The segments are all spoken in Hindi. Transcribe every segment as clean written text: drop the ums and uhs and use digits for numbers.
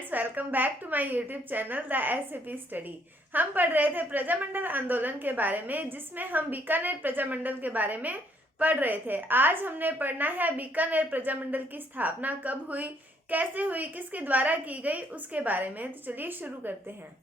Friends, welcome back to my YouTube channel the SAP study. हम पढ़ रहे थे प्रजामंडल आंदोलन के बारे में, जिसमें हम बीकानेर प्रजामंडल के बारे में पढ़ रहे थे। आज हमने पढ़ना है बीकानेर प्रजामंडल की स्थापना कब हुई, कैसे हुई, किसके द्वारा की गई, उसके बारे में। तो चलिए शुरू करते हैं।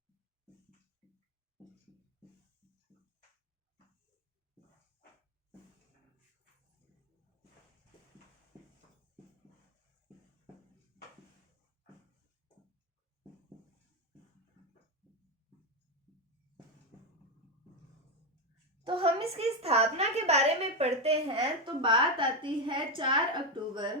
तो हम इसकी स्थापना के बारे में पढ़ते हैं तो बात आती है 4 अक्टूबर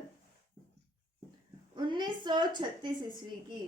1936 ईस्वी की।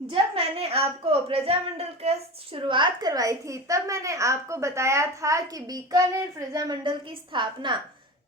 जब मैंने आपको प्रजामंडल का शुरुआत करवाई थी, तब मैंने आपको बताया था कि बीकानेर प्रजामंडल की स्थापना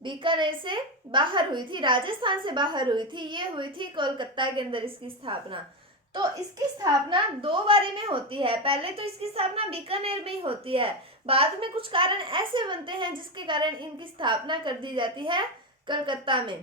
बीकानेर से बाहर हुई थी, राजस्थान से बाहर हुई थी। ये हुई थी कोलकाता के अंदर इसकी स्थापना। तो इसकी स्थापना दो बारी में होती है। पहले तो इसकी स्थापना बीकानेर में ही होती है, बाद में कुछ कारण ऐसे बनते हैं जिसके कारण इनकी स्थापना कर दी जाती है कलकत्ता में।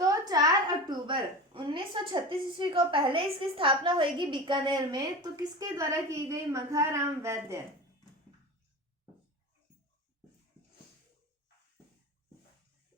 तो 4 अक्टूबर 1936 ईस्वी को पहले इसकी स्थापना होगी बीकानेर में। तो किसके द्वारा की गई? मघाराम वैद्य।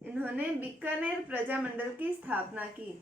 इन्होंने बीकानेर प्रजामंडल की स्थापना की।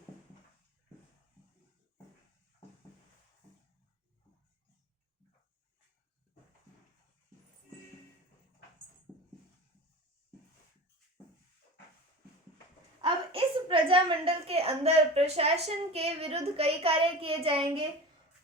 अब इस प्रजामंडल के अंदर प्रशासन के विरुद्ध कई कार्य किए जाएंगे।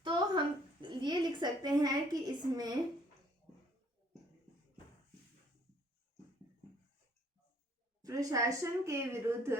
तो हम ये लिख सकते हैं कि इसमें प्रशासन के विरुद्ध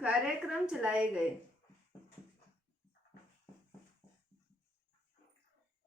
कार्यक्रम चलाए गए।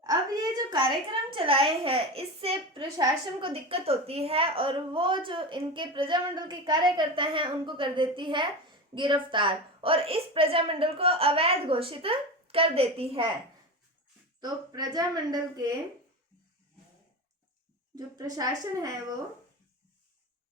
अब ये जो कार्यक्रम चलाए हैं, इससे प्रशासन को दिक्कत होती है और वो जो इनके प्रजामंडल के कार्यकर्ता हैं उनको कर देती है गिरफ्तार और इस प्रजामंडल को अवैध घोषित कर देती है। तो प्रजामंडल के जो प्रशासन है वो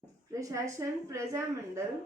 प्रशासन प्रजामंडल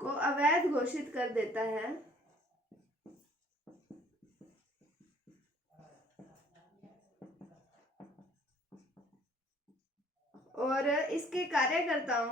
को अवैध घोषित कर देता है और इसके कार्यकर्ताओं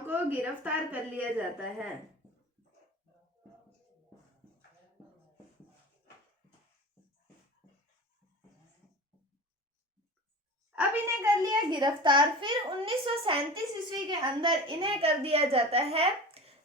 को गिरफ्तार कर लिया जाता है। अब इन्हें कर लिया गिरफ्तार। फिर 1937 ईस्वी के अंदर इन्हें कर दिया जाता है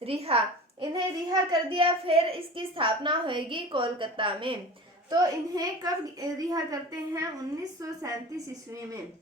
रिहा। इन्हें रिहा कर दिया। फिर इसकी स्थापना होगी कोलकाता में। तो इन्हें कब रिहा करते हैं? 1937 ईस्वी में।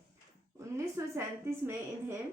1937 में इन्हें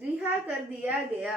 रिहा कर दिया गया।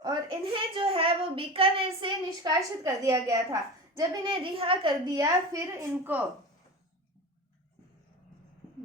और इन्हें जो है वो बीकानेर से निष्कासित कर दिया गया था। जब इन्हें रिहा कर दिया, फिर इनको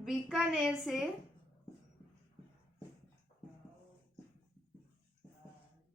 बीकानेर से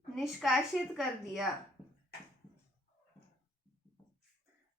निष्कासित कर दिया।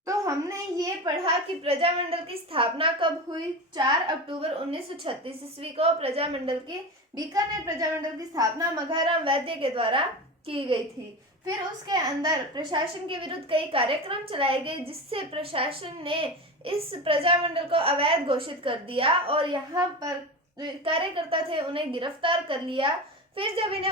तो हमने ये पढ़ा कि प्रजामंडल की स्थापना कब हुई? 4 अक्टूबर 1936 ईस्वी को प्रजामंडल की बीकानेर प्रजामंडल की स्थापना मघाराम वैद्य के द्वारा की गई थी। फिर उसके अंदर प्रशासन के विरुद्ध कई कार्यक्रम चलाए गए, जिससे प्रशासन ने इस प्रजामंडल को अवैध घोषित कर दिया और यहाँ पर कार्यकर्ता थे उन्हें गिरफ्तार कर लिया। फिर जब इन्हें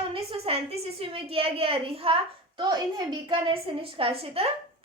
1937 ईस्वी में किया गया रिहा, तो इन्हें बीकानेर से निष्कासित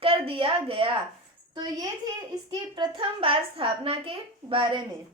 कर दिया गया। तो ये थी इसकी प्रथम बार स्थापना के बारे में।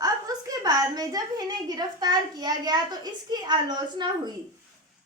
अब उसके बाद में जब इन्हें गिरफ्तार किया गया तो इसकी आलोचना हुई।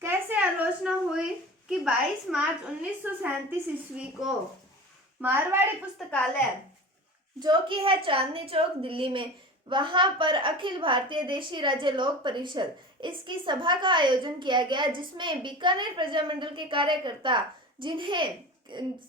कैसे आलोचना हुई? कि 22 मार्च 1937 ईस्वी को मारवाड़ी पुस्तकालय, जो कि है चांदनी चौक दिल्ली में, वहां पर अखिल भारतीय देशी राज्य लोक परिषद इसकी सभा का आयोजन किया गया, जिसमें बीकानेर प्रजामंडल के कार्यकर्ता जिन्हें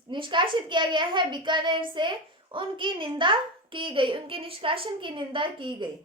निष्कासित किया गया है बीकानेर से, उनकी निंदा की गई, उनके निष्कासन की निंदा की गई।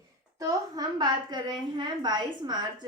तो हम बात कर रहे हैं 22 मार्च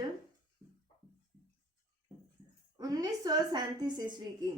1937 ईस्वी की।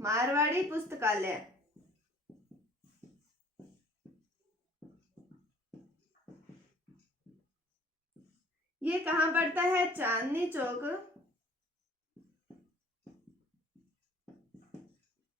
मारवाड़ी पुस्तकालय, ये कहाँ पड़ता है? चांदनी चौक,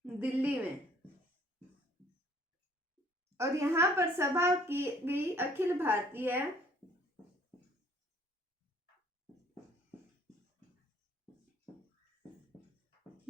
दिल्ली में। और यहाँ पर सभा की गई अखिल भारतीय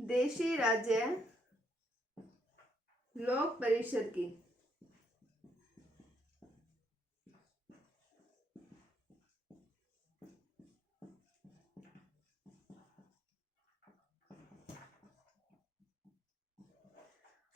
देशी राज्य लोक परिषद की।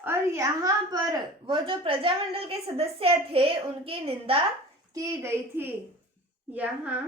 और यहाँ पर वो जो प्रजामंडल के सदस्य थे उनकी निंदा की गई थी। यहाँ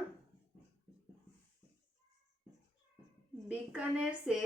बीकानेर से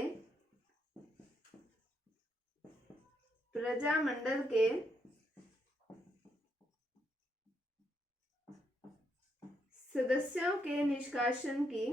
प्रजामंडल के सदस्यों के निष्कासन की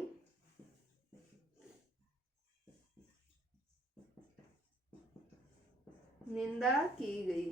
निंदा की गई।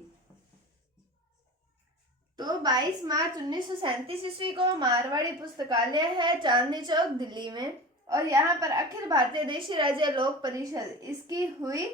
तो 22 मार्च 1937 ईस्वी को मारवाड़ी पुस्तकालय है, चांदनी चौक, दिल्ली में। और यहाँ पर अखिल भारतीय देशी राज्य लोक परिषद इसकी हुई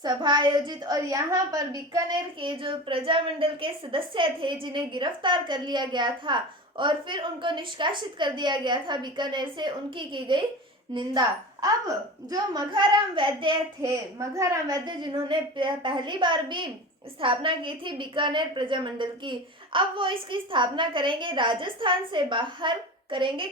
सभा आयोजित। और यहाँ पर बीकानेर के जो प्रजामंडल के सदस्य थे जिन्हें गिरफ्तार कर लिया गया था और फिर उनको निष्कासित कर दिया गया था बीकानेर से, उनकी की गई निंदा। अब जो मघाराम वैद्य थे, मघाराम वैद्य जिन्होंने पहली बार भी स्थापना की थी बीकानेर प्रजामंडल की, अब वो इसकी स्थापना करेंगे राजस्थान से बाहर, करेंगे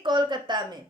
कोलकाता में।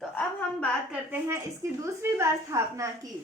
तो अब हम बात करते हैं इसकी दूसरी बार स्थापना की।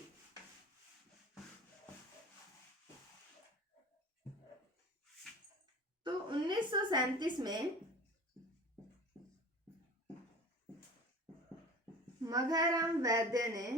तो 1937 में मघाराम वैद्य ने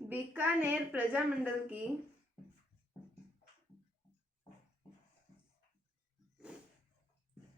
बीकानेर प्रजामंडल की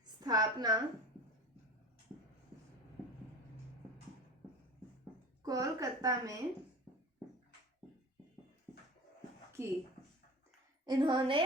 स्थापना कोलकाता में की। इन्होंने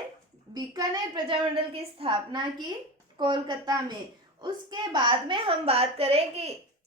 बीकानेर प्रजामंडल की स्थापना की कोलकाता में। उसके बाद में हम बात करें कि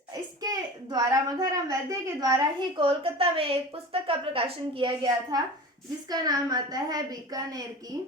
इसके द्वारा, मघाराम वैद्य के द्वारा ही कोलकाता में एक पुस्तक का प्रकाशन किया गया था जिसका नाम आता है बीकानेर की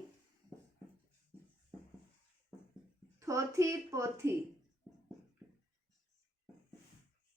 थोथी पोथी।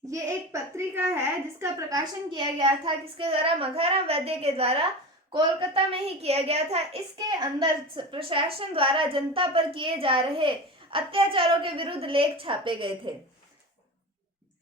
ये एक पत्रिका है जिसका प्रकाशन किया गया था, किसके द्वारा? मघाराम वैद्य के द्वारा, कोलकाता में ही किया गया था। इसके अंदर प्रशासन द्वारा जनता पर किए जा रहे अत्याचारों के विरुद्ध लेख छापे गए थे।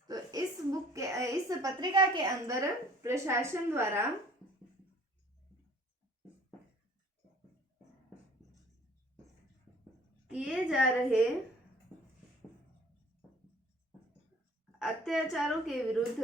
तो इस पत्रिका के अंदर प्रशासन द्वारा किए जा रहे अत्याचारों के विरुद्ध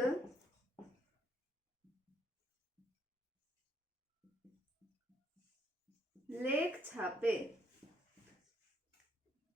लेख छापे।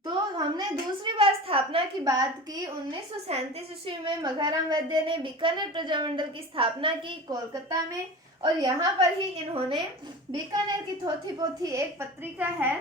तो हमने दूसरी बार स्थापना की बात की। 1937 ईस्वी में मघाराम वैद्य ने बीकानेर प्रजामंडल की स्थापना की कोलकाता में, और यहाँ पर ही इन्होंने बीकानेर की थोथी पोथी, एक पत्रिका है,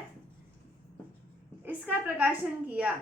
इसका प्रकाशन किया।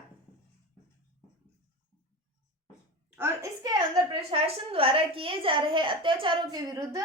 और इसके अंदर प्रशासन द्वारा किए जा रहे अत्याचारों के विरुद्ध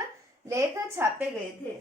लेख छापे गए थे।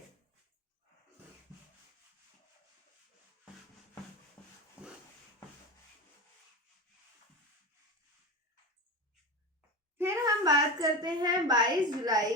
फिर हम बात करते हैं 22 जुलाई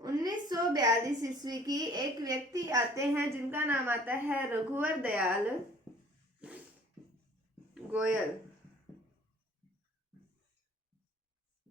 1942 ईस्वी की। एक व्यक्ति आते हैं जिनका नाम आता है रघुवर दयाल गोयल।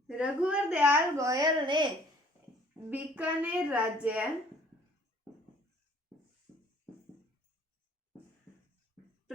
रघुवर दयाल गोयल ने बीकानेर राज्य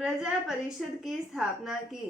प्रजा परिषद की स्थापना की।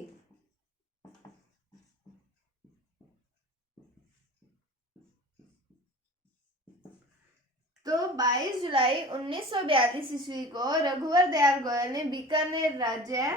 तो 22 जुलाई 1942 ईस्वी को रघुवर दयाल गोयल ने बीकानेर राज्य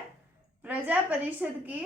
प्रजा परिषद की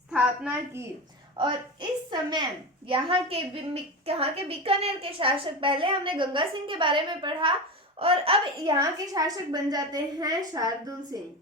स्थापना की। और इस समय यहाँ के बीकानेर के शासक, पहले हमने गंगा सिंह के बारे में पढ़ा और अब यहाँ के शासक बन जाते हैं शार्दुल सिंह।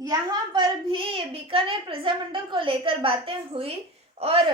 यहाँ पर भी बीकानेर प्रजामंडल को लेकर बातें हुई और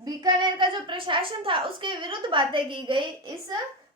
बीकानेर का जो प्रशासन था उसके विरुद्ध बातें की गई इस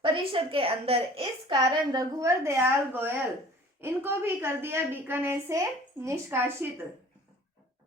परिषद के अंदर। इस कारण रघुवर दयाल गोयल इनको भी कर दिया बीकानेर से निष्कासित।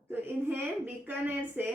तो इन्हें बीकानेर से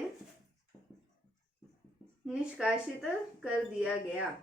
निष्कासित कर दिया गया।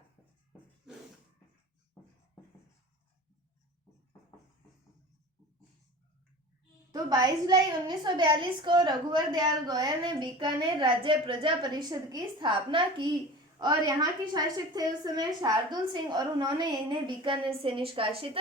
तो 22 जुलाई 1942 को रघुवर दयाल गोयल ने बीकानेर राज्य प्रजा परिषद की स्थापना की और यहाँ के शासक थे उस समय शार्दुल सिंह और उन्होंने इन्हें बीकानेर से निष्कासित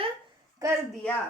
कर दिया।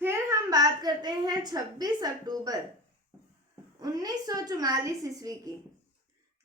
फिर हम बात करते हैं 26 अक्टूबर 1944 ईस्वी की।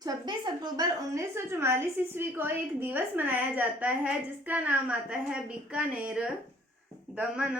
26 अक्टूबर 1944 ईस्वी को एक दिवस मनाया जाता है जिसका नाम आता है बीकानेर दमन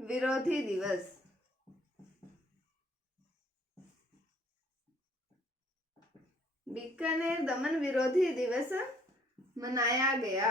विरोधी दिवस। बीकानेर दमन विरोधी दिवस मनाया गया।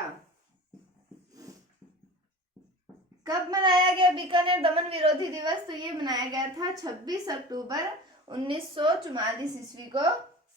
कब मनाया गया बीकानेर दमन विरोधी दिवस? तो ये मनाया गया था 26 अक्टूबर 1944 ईस्वी को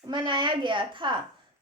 मनाया गया था।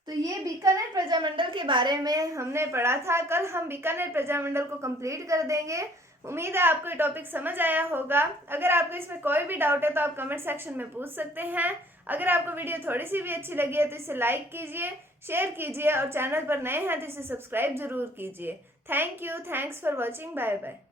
तो ये बीकानेर प्रजामंडल के बारे में हमने पढ़ा था। कल हम बीकानेर प्रजामंडल को कंप्लीट कर देंगे। उम्मीद है आपको ये टॉपिक समझ आया होगा। अगर आपको इसमें कोई भी डाउट है तो आप कमेंट सेक्शन में पूछ सकते हैं। अगर आपको वीडियो थोड़ी सी भी अच्छी लगी है तो इसे लाइक कीजिए, शेयर कीजिए और चैनल पर नए हैं तो इसे सब्सक्राइब जरूर कीजिए। Thank you, thanks for watching, bye bye.